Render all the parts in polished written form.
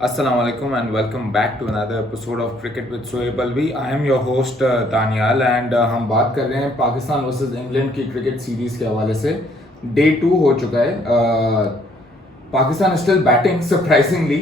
Assalamu alaikum and welcome back to another episode of Cricket with Sohaib Alvi. I am your host तानियाल and हम बात कर रहे हैं Pakistan versus England की cricket series के हवाले से. डे 2 हो चुका है. Pakistan is still batting surprisingly.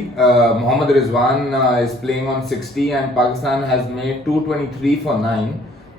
Mohammad Rizwan is playing on 60 and Pakistan has made 223 for 9.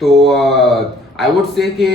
तो आई वुड से कि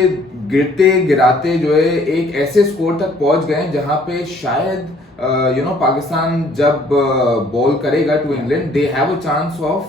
गिरते गिराते जो है एक ऐसे स्कोर तक पहुंच गए जहां पे शायद पाकिस्तान जब बॉल करेगा to England they have a chance of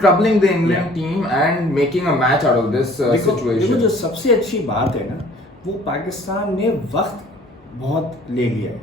troubling the England team and making a match out of this situation. जो सबसे अच्छी बात है ना, वो पाकिस्तान ने वक्त बहुत ले लिया है.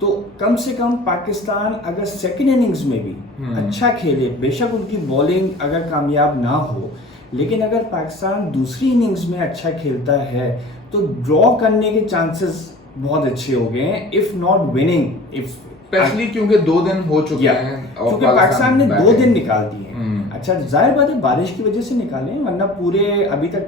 तो कम से कम पाकिस्तान अगर सेकेंड इनिंग्स में भी अच्छा खेले, बेशक उनकी बॉलिंग अगर कामयाब ना हो, लेकिन अगर पाकिस्तान दूसरी इनिंग्स में अच्छा खेलता है तो ड्रॉ करने के चांसेस बहुत अच्छे हो गए हैं, इफ नॉट विनिंग. स्पेशली क्योंकि 2 दिन हो चुके हैं क्योंकि पाकिस्तान ने 2 दिन निकाल दिए. अच्छा, जाहिर बात है बारिश की वजह से निकाले, वरना पूरे अभी तक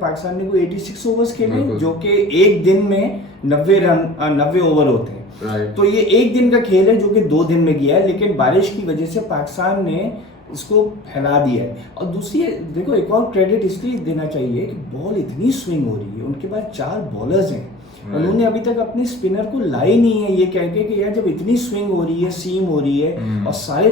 पाकिस्तान ने कोई 86 ओवर्स खेले, जो कि एक दिन में 90 ओवर होते हैं. तो ये एक दिन का खेल है जो कि 2 दिन में गया है, लेकिन बारिश की वजह से पाकिस्तान ने इसको फैला दिया है. और दूसरी देखो, एक और क्रेडिट इसलिए देना चाहिए कि बॉल इतनी स्विंग हो रही है, उनके पास 4 बॉलर्स हैं. उन्होंने अभी तक अपने स्पिनर को लाई नहीं है, ये कह के कि यार जब इतनी स्विंग हो रही है, सीम हो रही है और सारे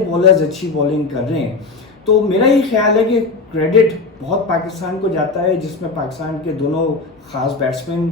बॉलर्स अच्छी बॉलिंग कर रहे हैं, तो मेरा ये ख्याल है कि क्रेडिट बहुत पाकिस्तान को जाता है, जिसमें पाकिस्तान के दोनों खास बैट्समैन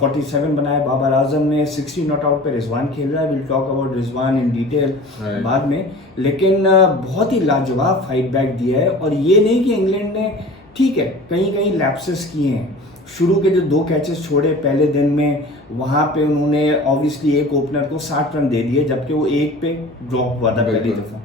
47 बनाए. बाबर आजम ने 60 नॉट आउट पे रिजवान खेल रहा है. Will talk about Rizwan in detail बाद में, लेकिन बहुत ही लाजवाब फाइट बैक दिया है. और ये नहीं कि इंग्लैंड ने, ठीक है, कहीं कहीं लैप्सेस किए हैं. शुरू के जो 2 कैचेस छोड़े पहले दिन में, वहाँ पे उन्होंने ऑब्वियसली एक ओपनर को 60 रन दे दिए, जबकि वो एक पे ड्रॉप हुआ था पहली दफ़ा.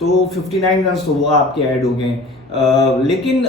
तो 59 रन तो वो आपके ऐड हो गए. लेकिन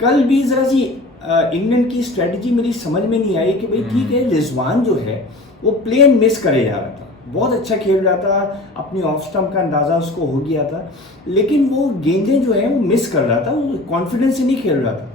कल भी ज़रा सी इंग्लैंड की स्ट्रेटजी मेरी समझ में नहीं आई कि भाई ठीक है, रिजवान जो है वो प्लेन मिस करे जा रहा था, बहुत अच्छा खेल रहा था, अपनी ऑफ स्टंप का अंदाज़ा उसको हो गया था, लेकिन वो गेंदें जो है वो मिस कर रहा था, वो कॉन्फिडेंस से नहीं खेल रहा था.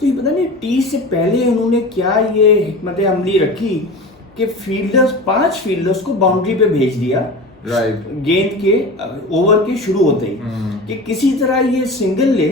तो ये पता नहीं टी से पहले उन्होंने क्या ये हिकमत अमली रखी कि 5 फील्डर्स को बाउंड्री पे भेज दिया गेंद के ओवर के शुरू होते ही, कि किसी तरह ये सिंगल ले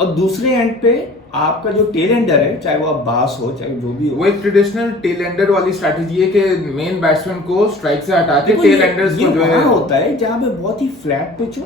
और दूसरे एंड पे आपका जो टेल एंडर है, चाहे वो अब्बास हो चाहे जो भी हो, वो एक ट्रेडिशनल टेल एंडर वाली स्ट्रैटेजी है कि मेन बैट्समैन को स्ट्राइक से हटा के टेल एंडर्स को जो है होता है जहां पे बहुत ही फ्लैट पिच हो,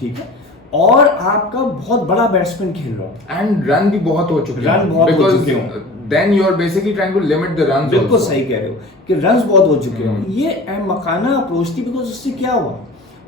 ठीक है, और आपका बहुत बड़ा बैट्समैन खेल रहा हो एंड रन भी बहुत हो चुके हैं, then you are basically trying to limit the runs. बिल्कुल सही कह रहे हो कि रन्स बहुत हो चुके हैं. ये मकाना अप्रोच थी, बिकॉज उससे क्या हुआ,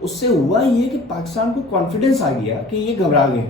उससे हुआ ये कि पाकिस्तान को कॉन्फिडेंस आ गया कि ये घबरा गए,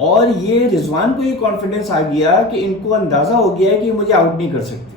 और ये रिजवान को ये कॉन्फिडेंस आ गया कि इनको अंदाजा हो गया है कि मुझे आउट नहीं कर सकते.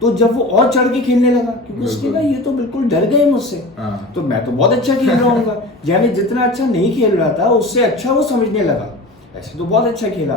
तो जब वो और चढ़ के खेलने लगा, क्योंकि उसके बाद ये तो बिल्कुल डर गए मुझसे, तो मैं तो बहुत अच्छा खेल रहा हूँ, यानी जितना अच्छा नहीं खेल रहा था उससे अच्छा वो समझने लगा, ऐसे तो बहुत अच्छा खेला.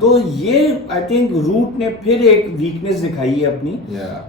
तो ये आई थिंक रूट ने फिर एक वीकनेस दिखाई है अपनी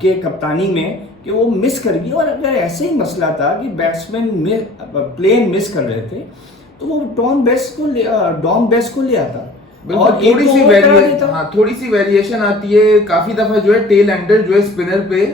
के कप्तानी में, कि वो मिस कर गई. और अगर ऐसे ही मसला था कि बैट्समैन प्लेन मिस कर रहे थे, तो वो डॉम बेस्ट को ले आता और थोड़ी सी वेरिएशन आती है. काफी दफा जो है टेल एंडर जो है स्पिनर पे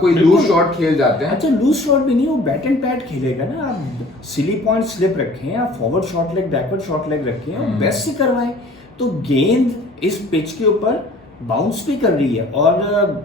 कोई लूज शॉट खेल जाते हैं. अच्छा, लूज शॉट भी नहीं, वो बैट एंड पैड खेलेगा ना. आप सिली पॉइंट स्लिप रखें, आप forward shot leg, backward shot leg रखें और बेस्ट से करवाएं, तो गेंद इस पिच के ऊपर बाउंस भी कर रही है. और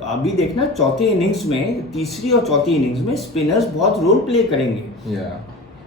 अभी देखना, चौथे इनिंग्स में, तीसरी और चौथी इनिंग्स में स्पिनर्स बहुत रोल प्ले करेंगे.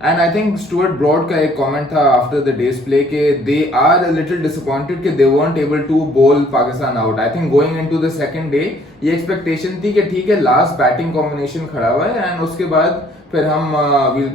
And I think Stuart Broad का एक comment था after the day's play कि they are a little disappointed कि they weren't able to bowl Pakistan out. I think going into the second day ये expectation थी कि ठीक है, last batting combination खड़ा हुआ है and उसके बाद फिर हम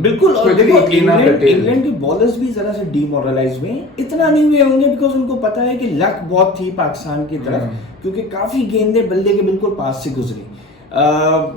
बिल्कुल. और देखो, इंग्लैंड के बॉलर्स भी जरा से डीमोरलाइज हुए, इतना नहीं हुए होंगे बिकॉज उनको पता है कि लक बहुत थी पाकिस्तान की तरफ, क्योंकि काफी गेंदें बल्ले के बिल्कुल पास से गुजरी.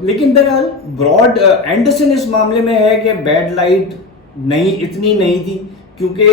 लेकिन बहरहाल ब्रॉड एंडरसन इस मामले में है कि बैड लाइट इतनी नहीं थी, क्योंकि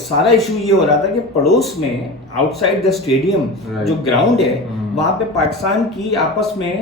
सारा इशू ये हो रहा था कि पड़ोस में आउटसाइड द स्टेडियम जो ग्राउंड है, वहां पे पाकिस्तान की आपस में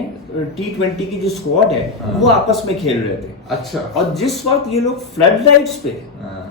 T20 की जो स्क्वाड है वो आपस में खेल रहे थे. अच्छा. और जिस वक्त ये लोग फ्लड लाइट्स पे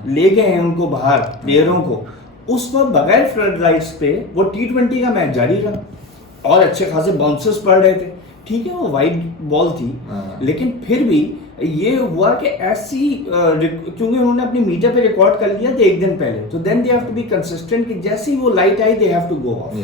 ले गए हैं उनको बाहर, प्लेयरों को, उस वक्त बगैर फ्लड लाइट्स पे वो T20 का मैच जारी रहा और अच्छे खासे बाउंसर्स पड़ रहे थे. ठीक है, वो वाइड बॉल थी, लेकिन फिर भी ये हुआ कि ऐसी क्योंकि उन्होंने अपनी मीटर पे रिकॉर्ड कर लिया था एक दिन पहले, तो then they have to be consistent कि जैसे ही वो लाइट आई they have to go off.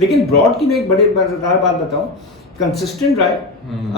लेकिन ब्रॉड की मैं एक बड़े मजेदार बात बताऊं, कंसिस्टेंट रहा।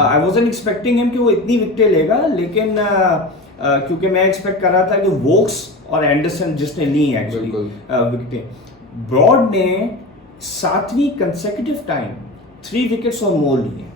आई वाजंट एक्सपेक्टिंग हिम कि वो इतनी विकेटें लेगा, लेकिन क्योंकि मैं एक्सपेक्ट कर रहा था कि वोक्स और एंडरसन जिसने ली एक्चुअली विकेटें, ब्रॉड ने 7वीं कंसेक्यूटिव टाइम 3 विकेट्स और मोर लिए।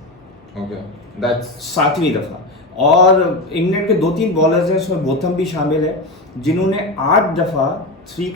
ओके, दैट्स 7वीं दफा। और इंग्लैंड के 2-3 बॉलर्स हैं, उसमें बोथम भी शामिल है, जिन्होंने 8 दफा 3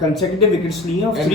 कंसेक्यूटिव विकेट्स लिए और इन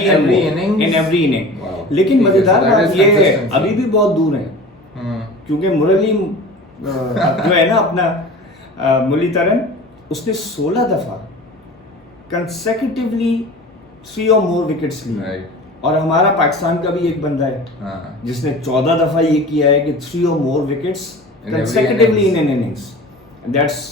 एवरी इनिंग। लेकिन मजेदार बात ये है, अभी भी बहुत दूर है, क्योंकि मुरली जो है ना अपना मुरलीधरन, उसने 16 दफा कंसेक्यूटिवली 3 और मोर विकेट्स लिए। और हमारा पाकिस्तान का भी एक बंदा है जिसने 14 दफा ये किया है कि 3 और more wickets consecutively in an innings, that's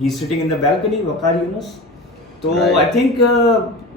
he is sitting in the balcony, Waqar Younis. तो आई थिंक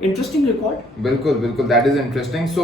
इंटरेस्टिंग रिकॉर्ड। बिल्कुल बिल्कुल, that is interesting. So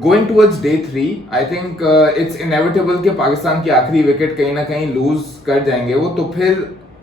going towards day 3, I think it's inevitable कि पाकिस्तान की आखिरी विकेट कहीं ना कहीं लूज कर जाएंगे वो, तो फिर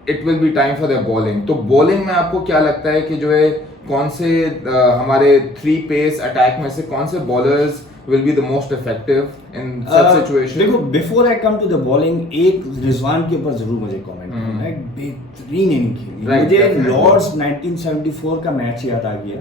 it will be time for the bowling. तो बॉलिंग में आपको क्या लगता है कि जो है कौन से हमारे 3 पेस अटैक में से कौन से bowlers will be the most effective in such situation? देखो, before I come to the bowling, एक रिजवान के ऊपर जरूर मुझे कमेंट करना है। बेहतरीन इनिंग खेली। मुझे लॉर्ड्स 1974 का मैच याद आ गया।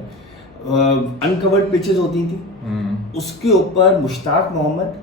अनकवर्ड पिचेस होती थी, उसके ऊपर मुश्ताक मोहम्मद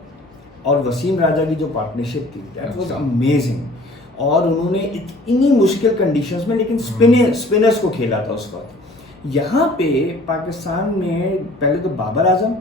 और वसीम राजा की जो पार्टनरशिप थी, दैट वाज अमेजिंग। और उन्होंने इतनी मुश्किल कंडीशंस में लेकिन स्पिनर्स को खेला था उस वक्त। यहाँ पे पाकिस्तान में पहले तो बाबर आजम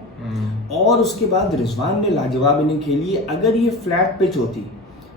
और उसके बाद रिजवान ने लाजवाब इनिंग खेली। अगर ये फ्लैट पिच होती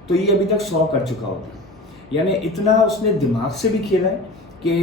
तो ये अभी तक 100 कर चुका होता। यानी इतना उसने दिमाग से भी खेला है कि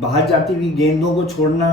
बाहर जाती हुई गेंदों को छोड़ना,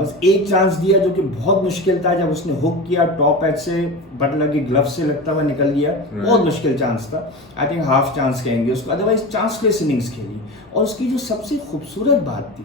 बस एक चांस दिया जो कि बहुत मुश्किल था, जब उसने हुक किया टॉप एज से, बटलर की ग्लव से लगता हुआ निकल गया, बहुत मुश्किल चांस था। आई थिंक हाफ चांस कहेंगे उसको, अदरवाइज चांसलेस इनिंग्स खेली। और उसकी जो सबसे खूबसूरत बात थी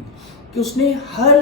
कि उसने हर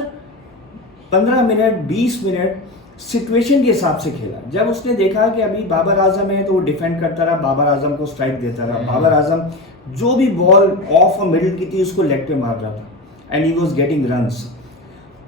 15 मिनट 20 मिनट सिचुएशन के हिसाब से खेला। जब उसने देखा कि अभी बाबर आजम है तो वो डिफेंड करता रहा, बाबर आजम को स्ट्राइक देता रहा। बाबर आजम जो भी बॉल ऑफ और मिडिल की थी उसको लेग पे मार रहा था and he was getting runs.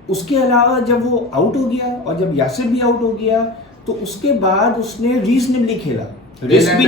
उसके अलावा जब वो आउट हो गया और जब यासिर भी आउट हो गया तो उसके बाद उसने रीजनेबली खेला, रिस्क भी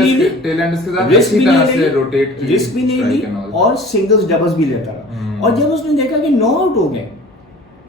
नहीं ली और सिंगल्स डबल्स भी लेता रहा। और जब उसने देखा कि 9 आउट हो गए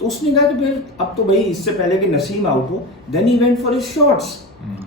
तो उसने कहा कि फिर अब तो भाई इससे पहले कि नसीम आउट हो, then he went for his shots.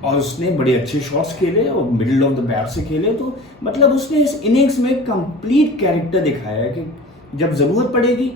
और उसने बड़े अच्छे शॉट्स खेले और मिडिल ऑफ द बैट से खेले। तो मतलब उसने इस इनिंग्स में कंप्लीट कैरेक्टर दिखाया है कि जब जरूरत पड़ेगी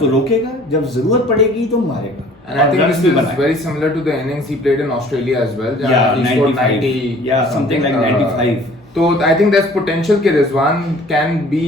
तो रोकेगा, जब जरूरत पड़ेगी तो मारेगा। And I think this is very similar to the innings he played in Australia as well. Yeah, he scored 90. Yeah, something like 95. So I think there's potential कि Rizwan can be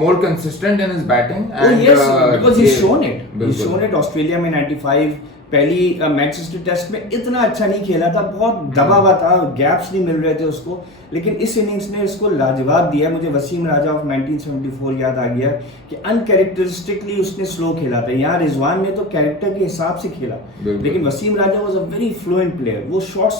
more consistent in his batting. And, yes, because he's shown it. He's shown it. Australia में 95, पहली Manchester test में इतना अच्छा नहीं खेला था, बहुत दबा हुआ था, गैप्स नहीं मिल रहे थे उसको, लेकिन इस इनिंग्स ने इसको लाजवाब दिया। मुझे वसीम राजा ऑफ 1974 याद आ गया कि अनकैरेक्टरिस्टिकली उसने स्लो खेला था। यहाँ रिजवान ने तो कैरेक्टर के हिसाब से खेला, लेकिन Wasim Raja was a very fluent player, वो शॉट्स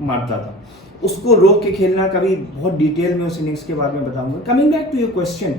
मारता था, उसको रोक के खेलना। कभी बहुत डिटेल में उस इनिंग्स के बारे में बताऊंगा। Coming back to your question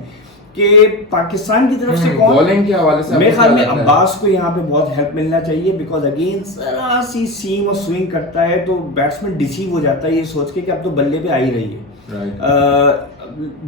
कि पाकिस्तान की तरफ से कौन, बॉलिंग के हवाले से मेरे ख्याल में अब्बास को यहाँ पे बहुत हेल्प मिलना चाहिए, बिकॉज अगेन जरा सी सीम और स्विंग करता है तो बैट्समैन डिसीव हो जाता है ये सोच के कि अब तो बल्ले पे आ ही रही है।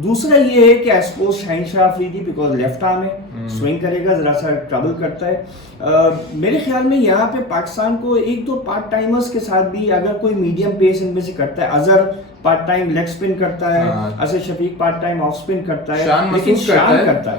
दूसरा ये है कि I suppose Shaheen Shah Afridi because left arm है, स्विंग करेगा, जरा सा ट्रबल करता है। मेरे ख्याल में यहाँ पे पाकिस्तान को 1-2 पार्ट टाइमर्स के साथ भी अगर कोई मीडियम पेस इनमें से करता है, Azhar part time leg spin करता है, Asad Shafiq part time off spin करता है, लेकिन शान करता है,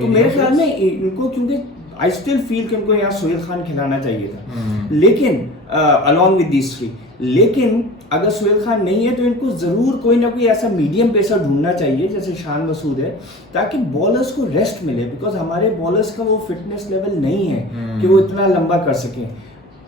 तो मेरे ख्याल में इनको, क्योंकि आई स्टिल फील कि इनको यहाँ सोहेल खान खिलाना चाहिए था, लेकिन अलॉन्ग विद दीस 3, लेकिन अगर सोहेल खान नहीं है तो इनको जरूर कोई ना कोई ऐसा मीडियम पेसर ढूंढना चाहिए जैसे शान मसूद है, ताकि बॉलर्स को रेस्ट मिले, बिकॉज हमारे बॉलर्स का वो फिटनेस लेवल नहीं है कि वो इतना लंबा कर सकें।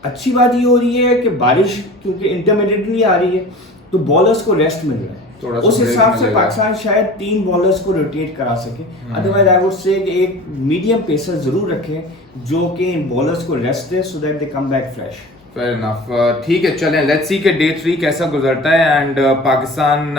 अच्छी बात ये हो रही है कि बारिश क्योंकि इंटरमीडिएटली आ रही है तो बॉलर्स को रेस्ट मिल रहा है, उस हिसाब से पाकिस्तान शायद 3 बॉलर्स को रोटेट करा सके। अदरवाइज आई वुड से कि एक मीडियम पेसर जरूर रखें जो कि इन बॉलर्स को rest they, so that they come back fresh. Fair enough. ठीक है, चलें, लेट्स सी कि डे 3 कैसा गुजरता है एंड पाकिस्तान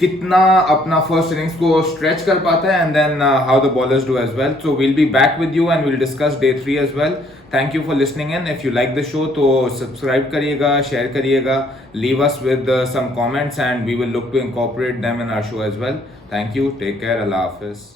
कितना अपना फर्स्ट इनिंग्स को स्ट्रेच कर पाता है and then how the bowlers do as well. So we'll be back with you and we'll discuss day 3 as well. Thank you for listening in. If you like the show तो subscribe करिएगा, share करिएगा, leave us with some comments and we will look to incorporate them in our show as well. Thank you, take care, अल्लाह हाफिज।